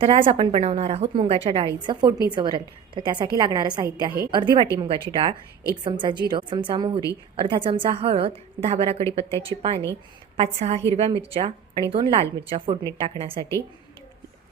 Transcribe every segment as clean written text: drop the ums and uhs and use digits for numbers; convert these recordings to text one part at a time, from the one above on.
तर आज आपण बनवणार आहोत मुगाच्या डाळीचं फोडणीचं वरण। तर त्यासाठी लागणारं साहित्य आहे अर्धी वाटी मुगाची डाळ, 1 चमचा जिरं, चमचा मोहरी, अर्धा चमचा हळद, 10-12 कढीपत्त्याची पाने, 5-6 हिरव्या मिरच्या आणि 2 लाल मिरच्या फोडणीत टाकण्यासाठी,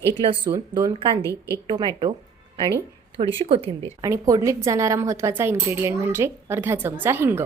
1 लसूण, 2 कांदे, 1 टोमॅटो आणि थोडीशी कोथिंबीर। आणि फोडणीत जाणारा महत्त्वाचा इन्ग्रेडियंट म्हणजे अर्धा चमचा हिंग।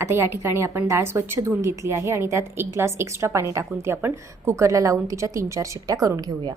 आता या ठिकाणी आपण डाळ स्वच्छ धुवून घेतली आहे आणि त्यात 1 ग्लास एक्स्ट्रा पाणी टाकून ती आपण कुकरला लावून तिच्या 3-4 शिट्ट्या करून घेऊया।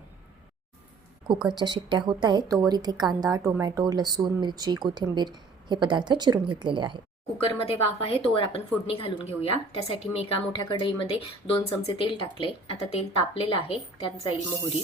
कुकरच्या शिट्ट्या होत आहेत तोवर इथे कांदा, टोमॅटो, लसूण, मिरची, कोथिंबीर हे पदार्थ चिरून घेतलेले आहेत। कुकरमध्ये वाफ आहे तोवर आपण फोडणी घालून घेऊया। त्यासाठी मी एका मोठ्या कढईमध्ये 2 चमचे तेल टाकले। आता तेल तापलेलं आहे, त्यात जाईल मोहरी।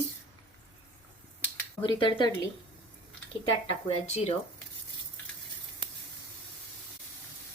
मोहरी तडतडली की त्यात टाकूया जिरं,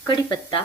कढीपत्ता,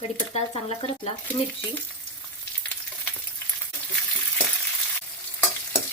कढीपत्ता चांगला करपला की मिरची,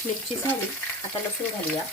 मिरची झाली। आता लसूण घालूया।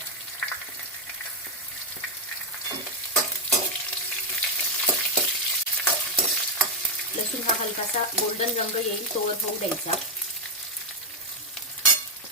लसूण हा हलकासा गोल्डन रंग येईल तोवर होऊ द्यायचा।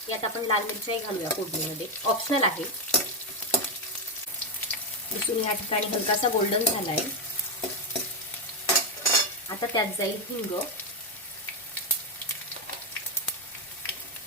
यात आपण लाल मिरच्याही घालूया फोडणीमध्ये, ऑप्शनल आहे। लसूण या ठिकाणी हलकासा गोल्डन झालाय। आता त्यात जाईल हिंग।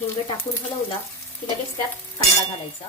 हिंग टाकून हलवला की लगेच त्यात कांदा घालायचा।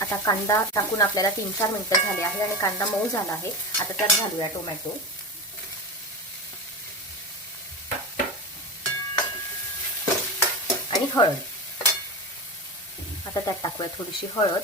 आता कांदा टाकून आपल्याला 3-4 मिनिटं झाले आहे आणि कांदा मऊ झाला आहे। आता त्यात घालूया टोमॅटो आणि हळद। आता त्यात टाकूया थोडीशी हळद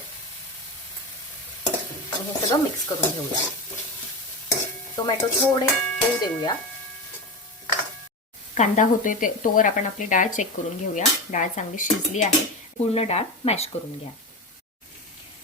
आणि हे सगळं मिक्स करून घेऊया। टोमॅटो थोडे होऊ देऊया। कांदा होतोय तोवर आपण आपली डाळ चेक करून घेऊया। डाळ चांगली शिजली आहे, पूर्ण डाळ मॅश करून घ्या।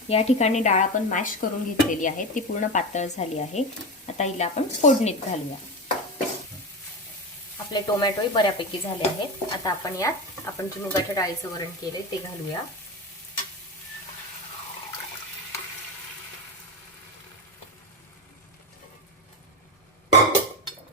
या ठिकाणी डाळ आपण मॅश करून घेतलेली आहे, ती पूर्ण पातळ झाली आहे। आता हिला आपण फोडणीत घालूया। आपले टोमॅटोही बऱ्यापैकी झाले आहेत। आता आपण यात आपण जे मुगाच्या डाळीचं वरण केले ते घालूया।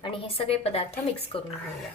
आणि हे सगळे पदार्थ मिक्स करून घेऊया।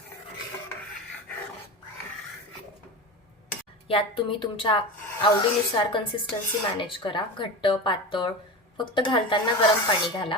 यात तुम्ही तुमच्या आवडीनुसार कन्सिस्टन्सी मॅनेज करा, घट्ट पातळ, फक्त घालताना गरम पाणी घाला।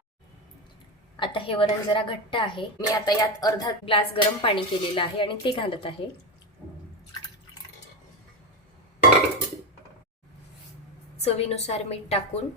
आता हे वरण जरा घट्ट आहे, मी आता यात अर्धा ग्लास गरम पाणी केलेलं आहे आणि ते घालत आहे। चवीनुसार मीठ टाकून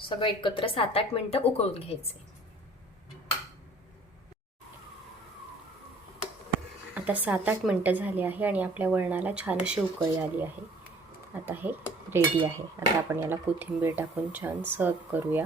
सगळं एकत्र 7-8 मिनिटं उकळून घ्यायचे। आता 7-8 मिनिटं झाली आहे आणि आपल्या वरणाला छान अशी उकळी आली आहे। आता हे रेडी आहे। आता आपण याला कोथिंबीर टाकून छान सर्व करूया।